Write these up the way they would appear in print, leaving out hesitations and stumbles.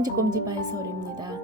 꼼지꼼지 바이솔입니다.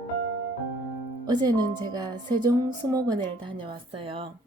어제는 제가 세종 수목원을 다녀왔어요.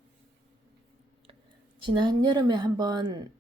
지난 여름에 한번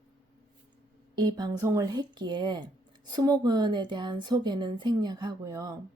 이 방송을 했기에 수목원에 대한 소개는 생략하고요.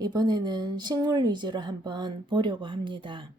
이번에는 식물 위주로 한번 보려고 합니다.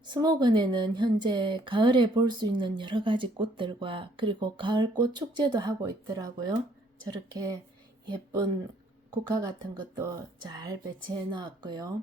수목원에는 현재 가을에 볼 수 있는 여러 가지 꽃들과 그리고 가을꽃 축제도 하고 있더라고요. 저렇게 예쁜 국화 같은 것도 잘 배치해 놨고요.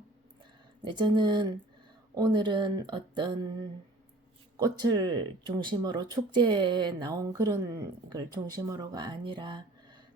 네, 저는 오늘은 어떤 꽃을 중심으로 축제에 나온 그런 걸 중심으로가 아니라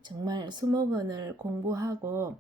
정말 수목원을 공부하고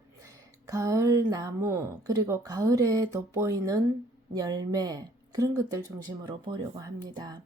가을 나무 그리고 가을에 돋보이는 열매 그런 것들 중심으로 보려고 합니다.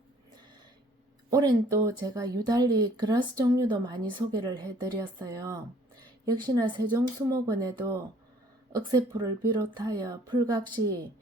올해는 또 제가 유달리 그라스 종류도 많이 소개를 해드렸어요. 역시나 세종수목원에도 억새풀을 비롯하여 풀각시,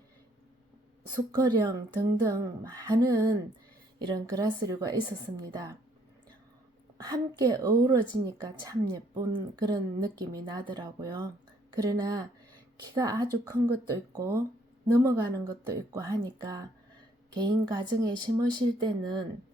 수커령 등등 많은 이런 그라스류가 있었습니다. 함께 어우러지니까 참 예쁜 그런 느낌이 나더라고요. 그러나 키가 아주 큰 것도 있고 넘어가는 것도 있고 하니까 개인 가정에 심으실 때는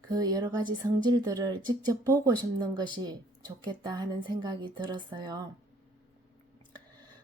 그 여러 가지 성질들을 직접 보고 심는 것이 좋겠다 하는 생각이 들었어요.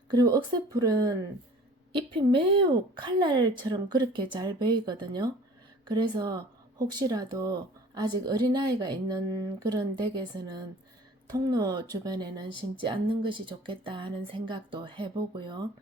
그리고 억새풀은 잎이 매우 칼날처럼 그렇게 잘 베이거든요. 그래서 혹시라도 아직 어린아이가 있는 그런 댁에서는 통로 주변에는 심지 않는 것이 좋겠다 하는 생각도 해보고요.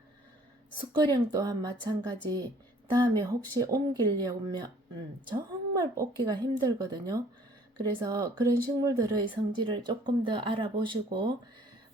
수거령 또한 마찬가지. 다음에 혹시 옮기려면 정말 뽑기가 힘들거든요. 그래서 그런 식물들의 성질을 조금 더 알아보시고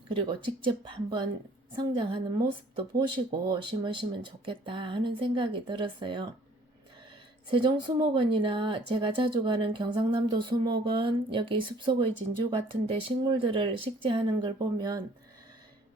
그리고 직접 한번 성장하는 모습도 보시고 심으시면 좋겠다 하는 생각이 들었어요. 세종수목원이나 제가 자주 가는 경상남도 수목원, 여기 숲속의 진주 같은데 식물들을 식재하는 걸 보면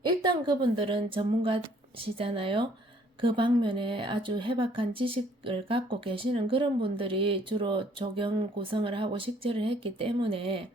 일단 그분들은 전문가시잖아요. 그 방면에 아주 해박한 지식을 갖고 계시는 그런 분들이 주로 조경 구성을 하고 식재를 했기 때문에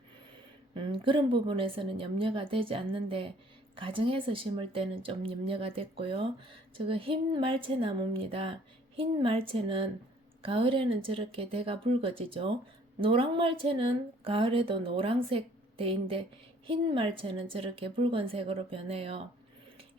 그런 부분에서는 염려가 되지 않는데 가정에서 심을 때는 좀 염려가 됐고요. 저거 흰 말채나무입니다. 흰 말채는 가을에는 저렇게 대가 붉어지죠. 노랑 말채는 가을에도 노란색 대인데 흰 말채는 저렇게 붉은색으로 변해요.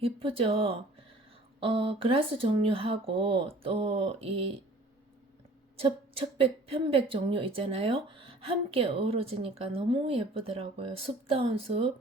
이쁘죠? 그라스 종류하고 또 이 척백, 편백 종류 있잖아요. 함께 어우러지니까 너무 예쁘더라고요. 숲다운 숲.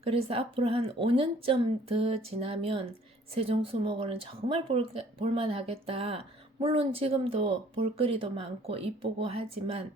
그래서 앞으로 한 5년쯤 더 지나면 세종수목원은 정말 볼만하겠다. 물론 지금도 볼거리도 많고 이쁘고 하지만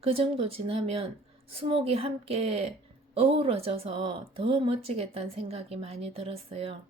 그 정도 지나면 수목이 함께 어우러져서 더 멋지겠다는 생각이 많이 들었어요.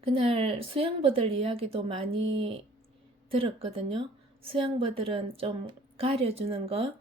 그날 수양버들 이야기도 많이 들었거든요. 수양버들은 좀 가려주는 거,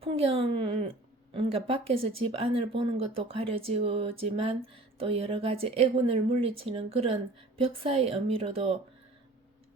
풍경, 그러니까 밖에서 집 안을 보는 것도 가려지지만 또 여러 가지 애군을 물리치는 그런 벽사의 의미로도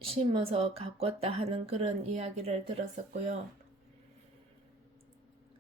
심어서 가꿨다 하는 그런 이야기를 들었었고요.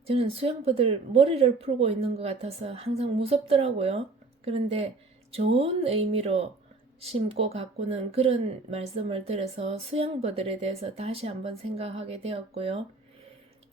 저는 수양버들 머리를 풀고 있는 것 같아서 항상 무섭더라고요. 그런데 좋은 의미로 심고 가꾸는 그런 말씀을 들어서 수양버들에 대해서 다시 한번 생각하게 되었고요.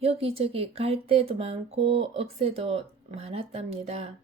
여기저기 갈대도 많고 억새도 많았답니다.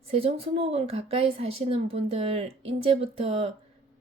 세종수목원 가까이 사시는 분들 이제부터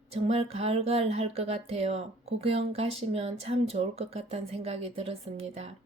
정말 가을가을 할 것 같아요. 구경 가시면 참 좋을 것 같다는 생각이 들었습니다.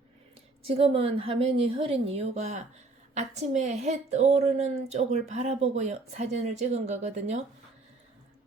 지금은 화면이 흐린 이유가 아침에 해 떠오르는 쪽을 바라보고 사진을 찍은 거거든요.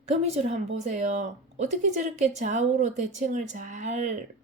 거미줄 한번 보세요. 어떻게 저렇게 좌우로 대칭을 잘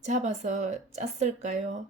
잡아서 짰을까요?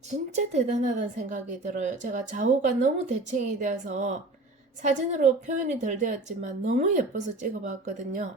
진짜 대단하다는 생각이 들어요. 제가 좌우가 너무 대칭이 되어서 사진으로 표현이 덜 되었지만 너무 예뻐서 찍어봤거든요.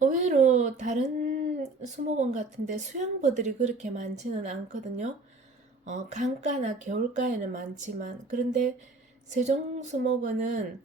의외로 다른 수목원 같은데 수양버들이 그렇게 많지는 않거든요. 강가나 겨울가에는 많지만 그런데 세종수목원은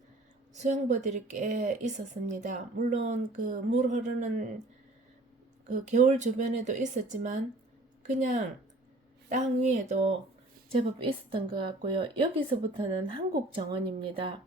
수양버들이 꽤 있었습니다. 물론 그 물 흐르는 그 겨울 주변에도 있었지만 그냥 땅 위에도 제법 있었던 것 같고요. 여기서부터는 한국 정원입니다.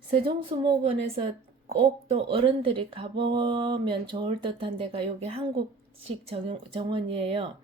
세종수목원에서 꼭 또 어른들이 가보면 좋을 듯한 데가 여기 한국식 정원이에요.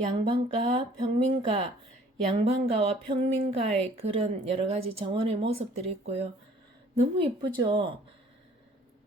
양반가, 평민가, 양반가와 평민가의 그런 여러 가지 정원의 모습들이 있고요. 너무 이쁘죠?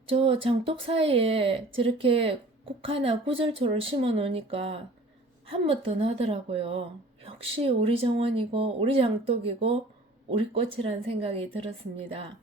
저 장독 사이에 저렇게 국화나 구절초를 심어 놓으니까 한몫 더 나더라고요. 역시 우리 정원이고 우리 장독이고 우리 꽃이라는 생각이 들었습니다.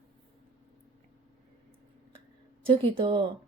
저기도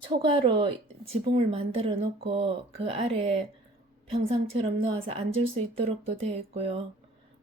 초가로 지붕을 만들어 놓고 그 아래에 평상처럼 넣어서 앉을 수 있도록도 되어 있고요.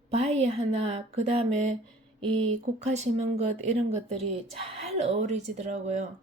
바위 하나, 그 다음에 이 국화 심은 것 이런 것들이 잘 어우러지더라고요.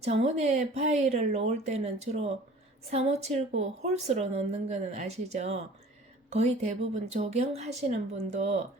정원에 바위를 놓을 때는 주로 3579 홀수로 놓는 거는 아시죠? 거의 대부분 조경하시는 분도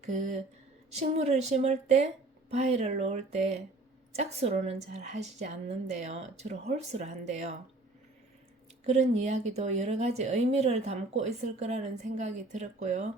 그 식물을 심을 때 바위를 놓을 때 짝수로는 잘 하시지 않는데요. 주로 홀수로 한대요. 그런 이야기도 여러 가지 의미를 담고 있을 거라는 생각이 들었고요.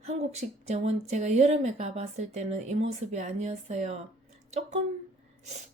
한국식 정원 제가 여름에 가봤을 때는 이 모습이 아니었어요. 조금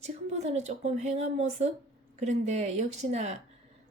지금보다는 조금 휑한 모습? 그런데 역시나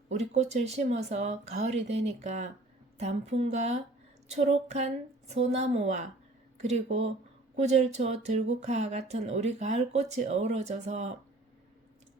우리 꽃을 심어서 가을이 되니까 단풍과 초록한 소나무와 그리고 구절초, 들국화 같은 우리 가을꽃이 어우러져서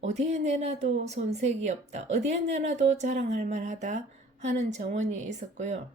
어디에 내놔도 손색이 없다, 어디에 내놔도 자랑할 만하다 하는 정원이 있었고요.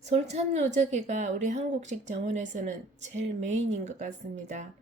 솔찬루 저기가 우리 한국식 정원에서는 제일 메인인 것 같습니다.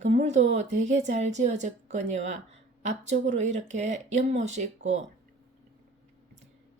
건물도 되게 잘 지어졌거니와 앞쪽으로 이렇게 연못이 있고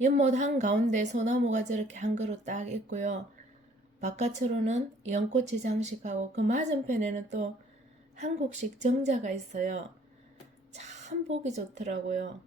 연못 한가운데 소나무가 저렇게 한 그루 딱 있고요. 바깥으로는 연꽃이 장식하고 그 맞은편에는 또 한국식 정자가 있어요. 참 보기 좋더라고요.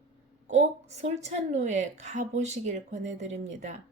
꼭 솔찬루에 가보시길 권해드립니다.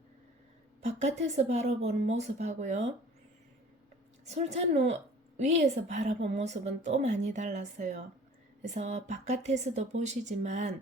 바깥에서 바라보는 모습하고요. 솔찬루 위에서 바라본 모습은 또 많이 달랐어요. 그래서 바깥에서도 보시지만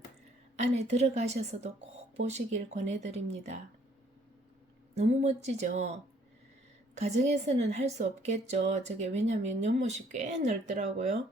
안에 들어가셔서도 꼭 보시길 권해드립니다. 너무 멋지죠? 가정에서는 할 수 없겠죠. 저게 왜냐면 연못이 꽤 넓더라고요.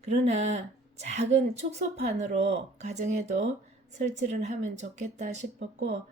그러나 작은 축소판으로 가정에도 설치를 하면 좋겠다 싶었고,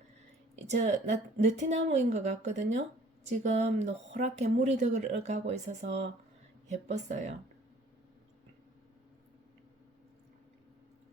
저 느티나무인 것 같거든요. 지금 노랗게 물이 들어가고 있어서 예뻤어요.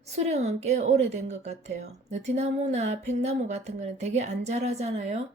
수령은 꽤 오래된 것 같아요. 느티나무나 팽나무 같은 거는 되게 안 자라잖아요.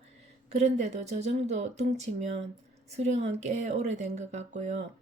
그런데도 저 정도 둥치면 수령은 꽤 오래된 것 같고요.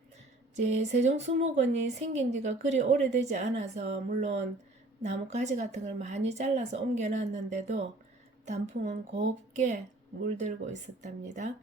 이제 세종수목원이 생긴 지가 그리 오래되지 않아서 물론 나뭇가지 같은 걸 많이 잘라서 옮겨놨는데도 단풍은 곱게 물들고 있었답니다.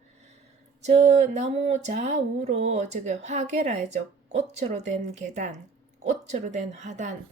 저 나무 좌우로 저게 화계라 해죠. 꽃으로 된 계단, 꽃으로 된 화단,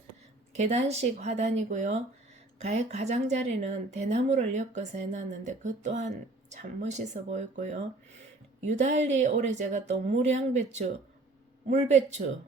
계단식 화단이고요. 가장자리는 대나무를 엮어서 해놨는데 그것 또한 참 멋있어 보였고요. 유달리 올해 제가 또 물양배추, 물배추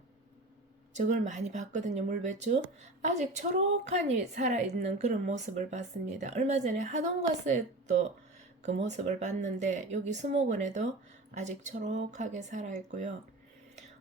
저걸 많이 봤거든요. 물배추 아직 초록하니 살아있는 그런 모습을 봤습니다. 얼마 전에 하동 갔을 때도 그 모습을 봤는데 여기 수목원에도 아직 초록하게 살아있고요.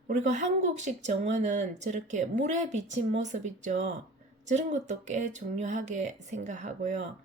우리가 한국식 정원은 저렇게 물에 비친 모습 있죠. 저런 것도 꽤 중요하게 생각하고요.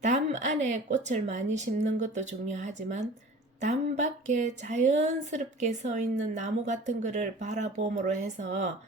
담 안에 꽃을 많이 심는 것도 중요하지만 담 밖에 자연스럽게 서 있는 나무 같은 거를 바라봄으로 해서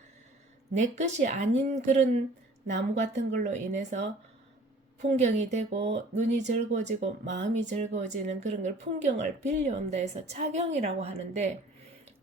내 것이 아닌 그런 나무 같은 걸로 인해서 풍경이 되고 눈이 즐거워지고 마음이 즐거워지는 그런 걸 풍경을 빌려온다 해서 착용이라고 하는데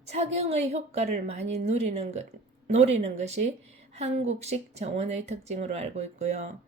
착용의 효과를 많이 노리는 것이 한국식 정원의 특징으로 알고 있고요.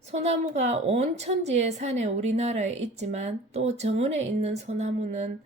소나무가 온 천지의 산에 우리나라에 있지만 또 정원에 있는 소나무는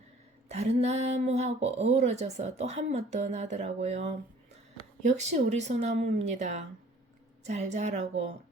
다른 나무하고 어우러져서 또 한몫 더 나더라고요. 역시 우리 소나무입니다. 잘 자라고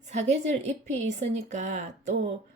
사계절 잎이 있으니까 또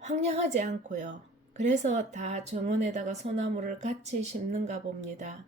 황량하지 않고요. 그래서 다 정원에다가 소나무를 같이 심는가 봅니다.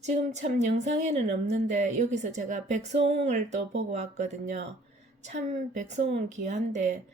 지금 참 영상에는 없는데 여기서 제가 백송을 또 보고 왔거든요. 참 백송은 귀한데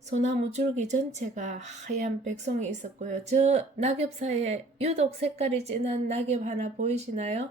소나무 줄기 전체가 하얀 백송이 있었고요. 저 낙엽 사이에 유독 색깔이 진한 낙엽 하나 보이시나요?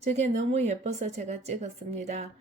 저게 너무 예뻐서 제가 찍었습니다.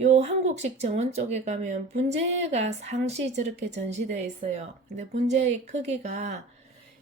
요 한국식 정원 쪽에 가면 분재가 상시 저렇게 전시되어 있어요. 근데 분재의 크기가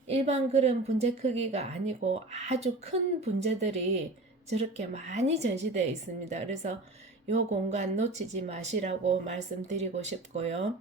일반 그런 분재 크기가 아니고 아주 큰 분재들이 저렇게 많이 전시되어 있습니다. 그래서 요 공간 놓치지 마시라고 말씀드리고 싶고요.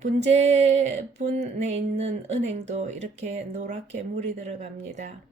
분재분에 있는 은행도 이렇게 노랗게 물이 들어갑니다.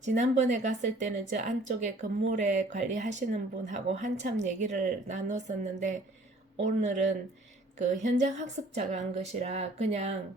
지난번에 갔을 때는 저 안쪽에 건물에 관리하시는 분하고 한참 얘기를 나눴었는데 오늘은 그 현장 학습자가 한 것이라 그냥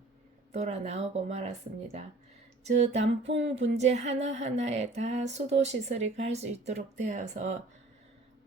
돌아 나오고 말았습니다. 저 단풍 분재 하나하나에 다 수도 시설이 갈 수 있도록 되어서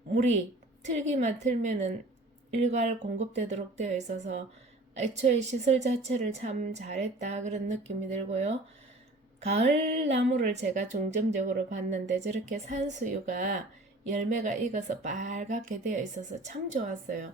물이 틀기만 틀면은 일괄 공급되도록 되어 있어서 애초에 시설 자체를 참 잘했다 그런 느낌이 들고요. 가을 나무를 제가 중점적으로 봤는데 저렇게 산수유가 열매가 익어서 빨갛게 되어 있어서 참 좋았어요.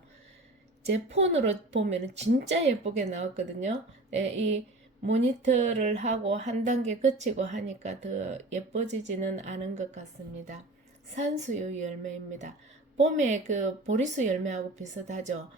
제 폰으로 보면 진짜 예쁘게 나왔거든요. 네, 이 모니터를 하고 한 단계 거치고 하니까 더 예뻐지지는 않은 것 같습니다. 산수유 열매입니다. 봄에 그 보리수 열매하고 비슷하죠.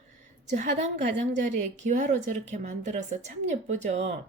저 하단 가장자리에 기와로 저렇게 만들어서 참 예쁘죠.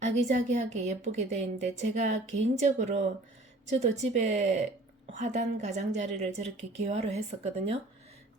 아기자기하게 예쁘게 되어 있는데 제가 개인적으로 저도 집에 화단 가장자리를 저렇게 기와로 했었거든요.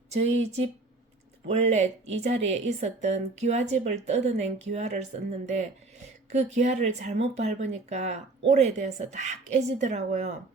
저희 집 원래 이 자리에 있었던 기와집을 뜯어낸 기와를 썼는데 그 기와를 잘못 밟으니까 오래돼서 다 깨지더라고요.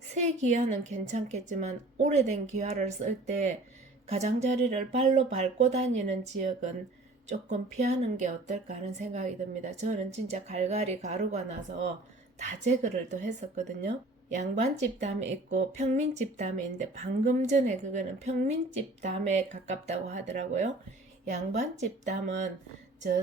새 기와는 괜찮겠지만 오래된 기와를 쓸 때 가장자리를 발로 밟고 다니는 지역은 조금 피하는 게 어떨까 하는 생각이 듭니다. 저는 진짜 갈갈이 가루가 나서 다 제거를 또 했었거든요. 양반집 담에 있고 평민집 담에 있는데 방금 전에 그거는 평민집 담에 가깝다고 하더라고요. 양반집 담은 저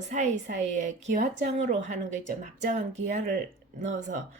사이사이에 기와장으로 하는 거 있죠. 납작한 기와를 넣어서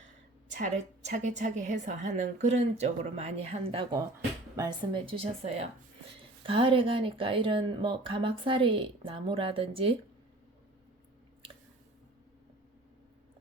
차게 해서 하는 그런 쪽으로 많이 한다고 말씀해 주셨어요. 가을에 가니까 이런 뭐 가막살이 나무라든지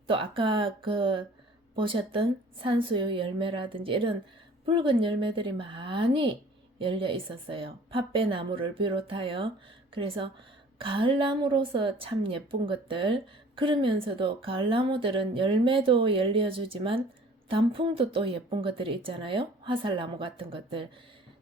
또 아까 그 보셨던 산수유 열매라든지 이런 붉은 열매들이 많이 열려 있었어요. 팥배나무를 비롯하여. 그래서 가을나무로서 참 예쁜 것들, 그러면서도 가을나무들은 열매도 열려주지만 단풍도 또 예쁜 것들이 있잖아요. 화살나무 같은 것들.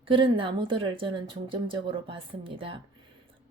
그런 나무들을 저는 중점적으로 봤습니다.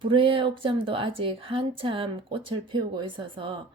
불의 옥잠도 아직 한참 꽃을 피우고 있어서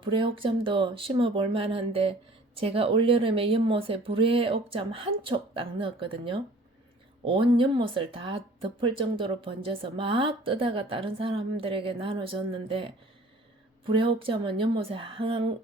불의 옥잠도 심어볼 만한데 제가 올여름에 연못에 불의 옥잠 한 촉 딱 넣었거든요. 온 연못을 다 덮을 정도로 번져서 막 뜨다가 다른 사람들에게 나눠줬는데 불의 옥잠은 연못에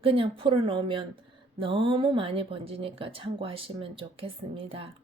그냥 풀어놓으면 너무 많이 번지니까 참고하시면 좋겠습니다.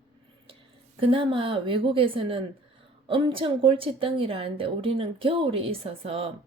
그나마 외국에서는 엄청 골칫덩이라는데 우리는 겨울이 있어서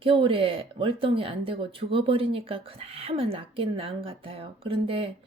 겨울에 월동이 안 되고 죽어버리니까 그나마 낫긴 나은 것 같아요. 그런데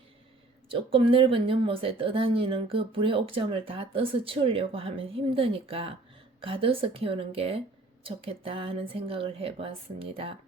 조금 넓은 연못에 떠다니는 그 불의 옥잠을 다 떠서 치우려고 하면 힘드니까 가둬서 키우는 게 좋겠다 하는 생각을 해보았습니다.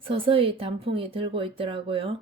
서서히 단풍이 들고 있더라고요.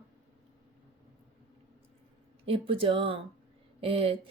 예쁘죠? 예,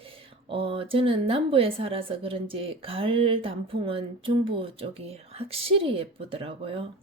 저는 남부에 살아서 그런지 가을 단풍은 중부 쪽이 확실히 예쁘더라고요.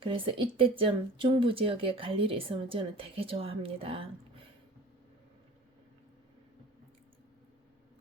그래서 이때쯤 중부 지역에 갈 일이 있으면 저는 되게 좋아합니다.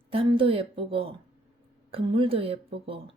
담도 예쁘고 건물도 예쁘고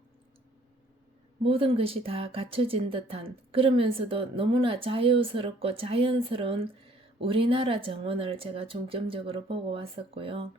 모든 것이 다 갖춰진 듯한, 그러면서도 너무나 자유스럽고 자연스러운 우리나라 정원을 제가 중점적으로 보고 왔었고요.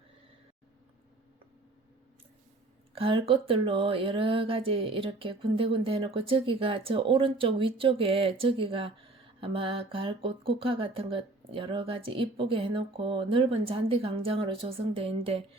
가을 꽃들로 여러 가지 이렇게 군데군데 해놓고 저기가 저 오른쪽 위쪽에 저기가 아마 가을꽃 국화 같은 것 여러 가지 이쁘게 해놓고 넓은 잔디 광장으로 조성되어 있는데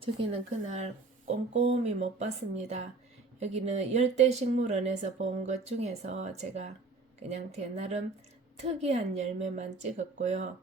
저기는 그날 꼼꼼히 못 봤습니다. 여기는 열대식물원에서 본 것 중에서 제가 그냥 제 나름 특이한 열매만 찍었고요.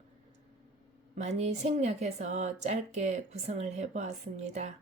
많이 생략해서 짧게 구성을 해 보았습니다.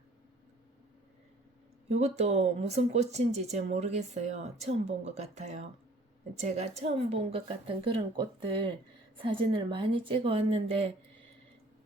이것도 무슨 꽃인지 잘 모르겠어요. 처음 본 것 같아요. 제가 처음 본 것 같은 그런 꽃들 사진을 많이 찍어 왔는데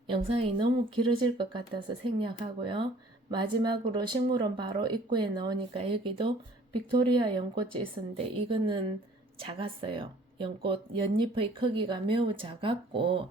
영상이 너무 길어질 것 같아서 생략하고요. 마지막으로 식물원 바로 입구에 넣으니까 여기도 빅토리아 연꽃이 있었는데 이거는 작았어요. 연꽃 연잎의 크기가 매우 작았고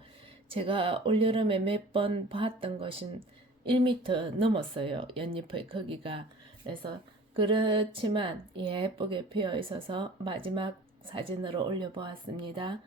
제가 올여름에 몇 번 봤던 것은 1m 넘었어요. 연잎의 크기가. 그래서 그렇지만 예쁘게 피어 있어서 마지막 사진으로 올려보았습니다.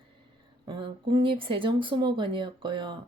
국립 세종수목원이었고요.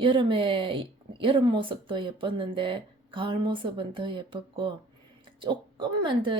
여름에 여름 모습도 예뻤는데 가을 모습은 더 예뻤고 조금만 더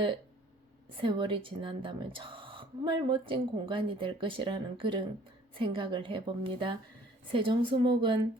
세월이 지난다면 정말 멋진 공간이 될 것이라는 그런 생각을 해봅니다. 세종수목원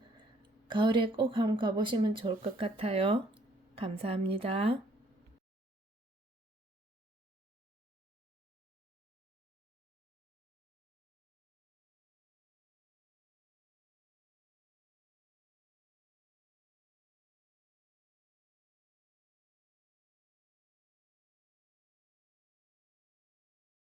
가을에 꼭 한번 가보시면 좋을 것 같아요. 감사합니다.